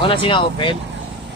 Wala sina-open?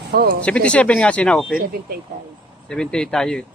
Oo. 77 nga sina-open. 78 tayo. 78 tayo.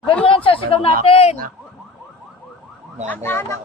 Gawin mo lang sa sigaw natin. Mamaya na.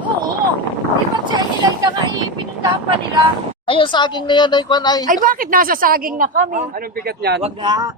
Oo. Di ba't sa ilan ka nga ipinundahan pa nila? Ayun, saging na yan ay kwan ay. Ay bakit nasa saging na kami? Anong bigat niyan? Wag nga.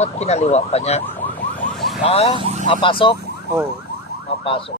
Ba't kinaliwa pa niya? Pasok? Oo. Pasok.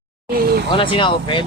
Wala sina-open?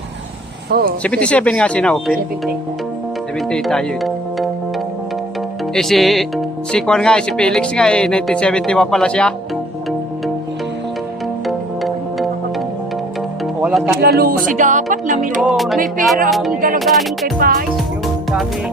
Oo. 77 nga sina-open. 78 tayo. 78 tayo. Eh si Kwan nga, si Felix nga 1971 pala siya. Wala tayo. Lalusi dapat na may pera akong dalagaling kay Pais. Yung dami.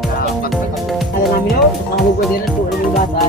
Alam namin yun, nakahugo din ang tuwan yung bata.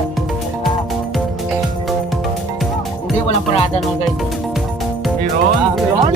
Hindi, walang parada ng ganito. Meron? Meron?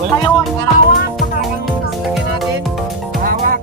Ayun, hawak. Lagyan natin. Hawak.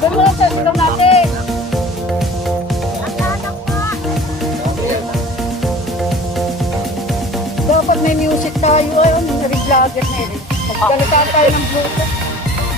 Gawin mo lang sa sigaw natin. Dapat may music tayo. Ayun, nag-vlogger na yun. Magdalagaan tayo ng bluetooth.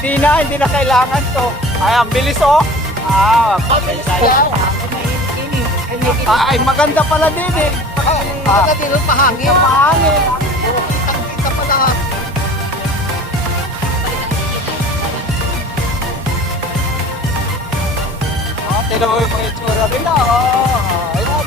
Hindi na kailangan to. Ay, ang bilis oh. Mabilis yan. Ay, maganda pala din eh. Maganda din ang mahangin. Mahangin. Kita pa lahat. Tinan mo yung mga itsura nila. Ayan.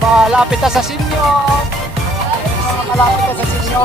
Malapit na sa sinyo. Malapit na sa sinyo.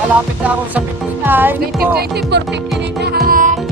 Malapit na ako sa Pilipinas. 2024, 59 na.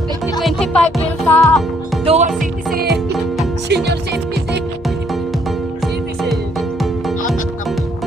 2025, meron na. Dual citizen. Senior citizen. Citizen. Anak na po.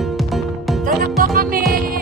Danak po kami.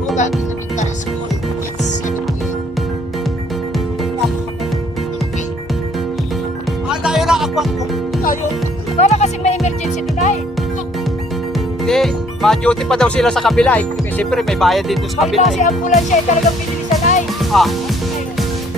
Kung gagawin namin taras ko. Yes. Tayo na ako. Tayo. Para kasi may emergency doon ay. Hindi. Ma-duty pa daw sila sa kabila eh. Kasi siyempre may bayad dito sa Ay kabila kasi eh. ambulansya ay talagang pinilisan ay.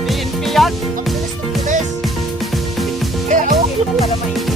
PNP yan. Ang bilis ng bilis. Kaya ako. Hindi na para mainit.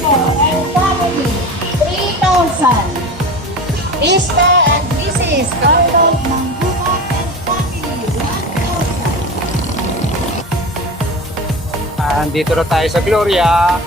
And family, 3,000. Vista and Mrs. Arnold Manguha and family, 1,000. Andito na tayo sa Gloria.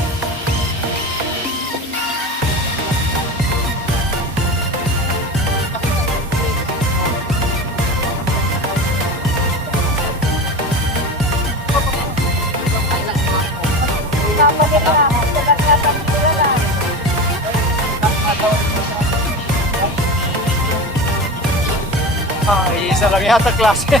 Isa lang yata klase.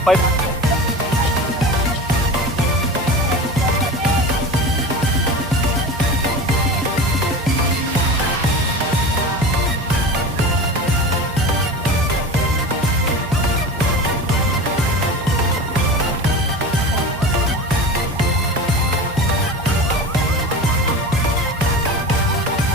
Five.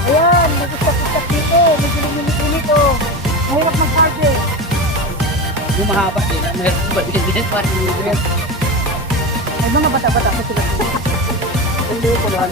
Ayan, mag-istak-istak dito. Medyo luminit-unit o. Mahirap mag-charge eh. Yung mahaba din. Meron ba din? Parang yun. Ay, mga bata-bata pa sila. Hindi ko lang.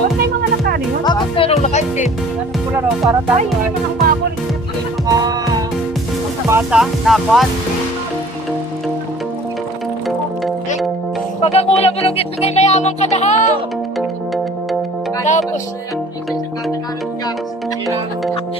Ba't may mga nakani yun? Bakit mayroong nakaitid? Anong pula raw? Para tayo. Ay, hindi mo nang babol. Mga bata, nakwan. Pag ang ulam mo nung itbigay mayaman ka na ha. Tapos,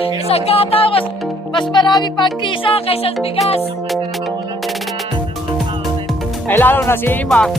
isang gata, mas marami pang kisa kaysa bigas. Ay lalo na si Ima.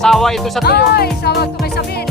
Sawa ito sa tuyo. Ay, sawa ito kay Sabil.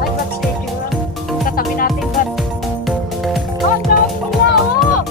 Ay, ba't sige lang? Katabi natin ba't? Oh, ang dami mo nga, oh!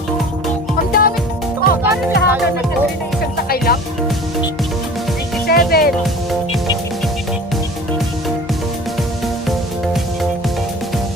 Ang dami. Oh, paano lahat na nagkabili ng isang sakay lang? 87.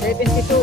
72.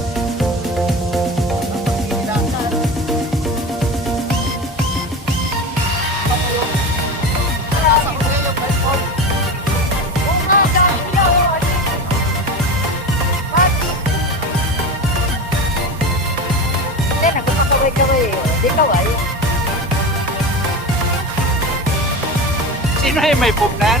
Sino yung may pop na yan?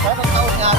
Anong taon niya?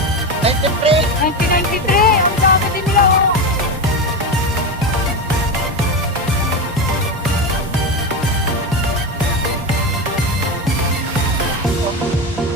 93. 1993, ang dami din nila. Oh.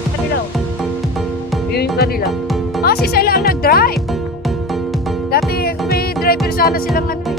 Kanila. Oh. Yun yung kanila. Si sila ang nag-drive. Dati may driver sana silang ano eh.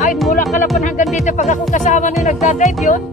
Ay, mula Kalapan hanggang dito pag ako kasama na nagdadrive yun.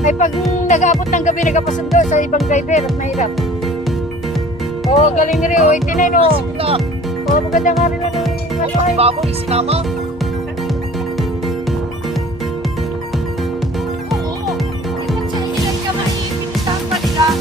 Ay pag nag-abot ng gabi nagpapasundo sa ibang driver at mahirap. Oo, galing rin. 89 o. Oo, maganda nga rin ano ay. Baboy, sinama. Oo. Ilan sa ilan ka maipinitan pa nila.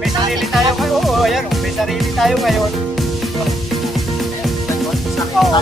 May sarili tayo ngayon. Oo, ayan o. May sarili tayo ngayon.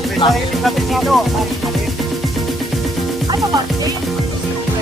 May sarili kami dito. Ano ba?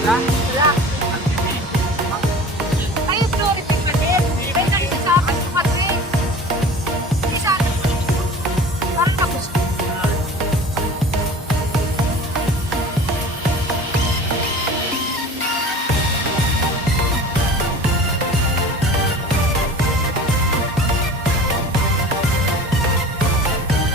Wala. Kayo purity pa din. May nagsasama sa pati. Isa. Parang tapos.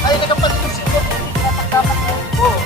Ay, nagpapatos yun. Dapat mo. Oo.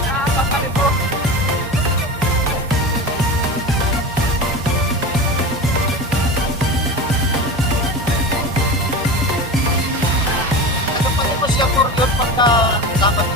Nakakapalib mo. Nagpapatos siya for yun pagka dapat.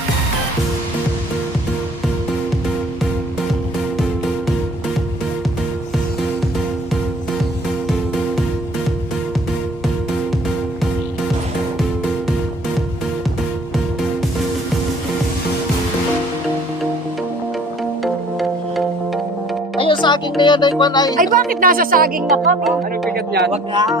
Ayun, saging na yan ay panay. Ay, bakit nasa saging na kami? Ano bigat niyan? Wag nga.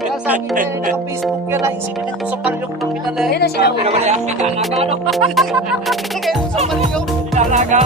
Kaya saging na yan, naka-Facebook yan ay sinilin ko sa palyong ng pinala. Ayun na sila. Sabi naman yan, pinalaga. Ilagay mo sa palyong. Pinalaga.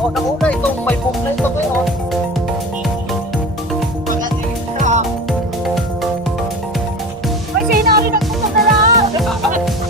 O, nauna itong may book na ito ngayon. Pagkatirin na. Ay, sinabi nagpunta na lang.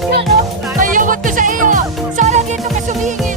Yan o. Mayawat ko sa iyo. Sana dito ka sumingit.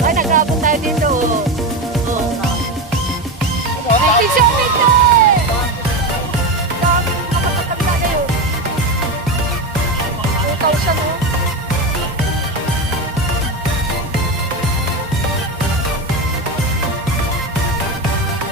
Ay, nag-abot tayo dito. Oh. 1970! Dami nakakatanda kayo. 2,000 o.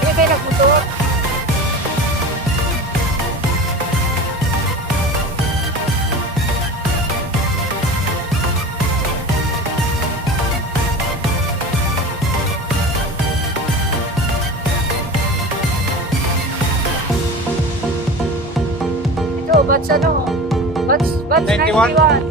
Hindi kayo nagmotor. Ito, batch ano? Batch 91. 91.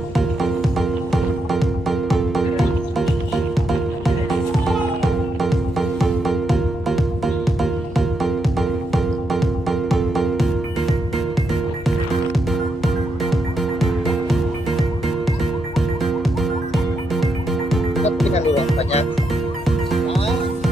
At pinaluwag pa niya.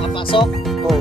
Napasok? Oo.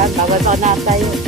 Yan, bababa na tayo.